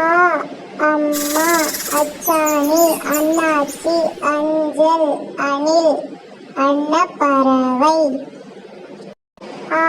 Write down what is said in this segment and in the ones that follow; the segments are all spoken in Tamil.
ஆ அம்மா அச்சாணி அண்ணாச்சி அஞ்சல் அணில் அன்னப்பறவை. ஆ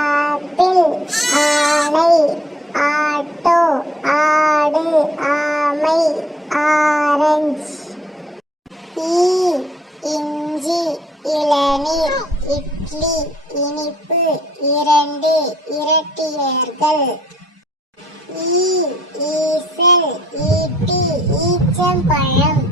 ஆப்பிள் ஆனை ஆட்டோ ஆடு ஆமை ஆரஞ்சு. ஈ இஞ்சி இளநீர் இட்லி இனிப்பு இரண்டு இரட்டியர்கள். ஈ ஈசல் ஈட்டி ஈச்சம்பழம்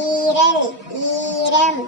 ஈரல் ஈரம்.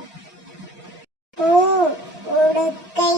ஊ உடுக்கை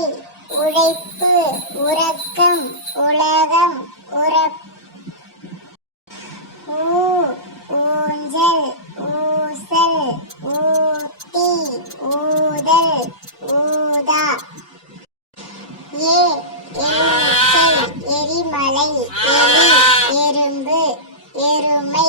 உழைப்பு உறக்கம் உலகம் ஊ ஊஞ்சல் ஊசல் ஊட்டி ஊதல் ஊதா. ஏ எலுமிச்சை எரிமலை எலி எறும்பு எருமை.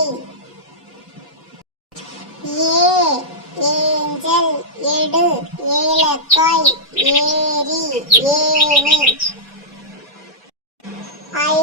ஏ ஏஞ்சல் எடு ஏலக்காய் ஏரி ஏணி. ஐ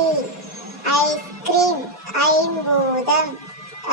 ஐஸ்கிரீம் ஐம்பூதம்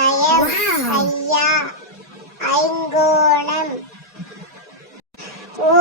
ஐயம் ஐயா ஐங்கோணம். ஓ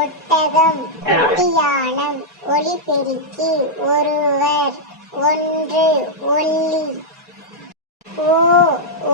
ஒட்டகம் ஒட்டியானம் ஒலிபெருக்கி ஒருவர் ஒன்று ஒல்லி. ஓ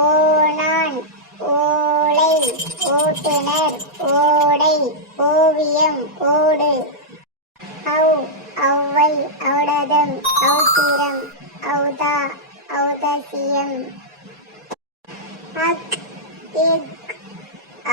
ஓணான் ஓலை ஓட்டுனர் ஓடை ஓவியம் ஓடு. ஔ ஔவை ஔடதம் ஔத்திரம் ஔதா ஔதசியம். அக் எக்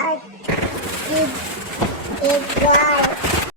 அக் இக் எக்காய்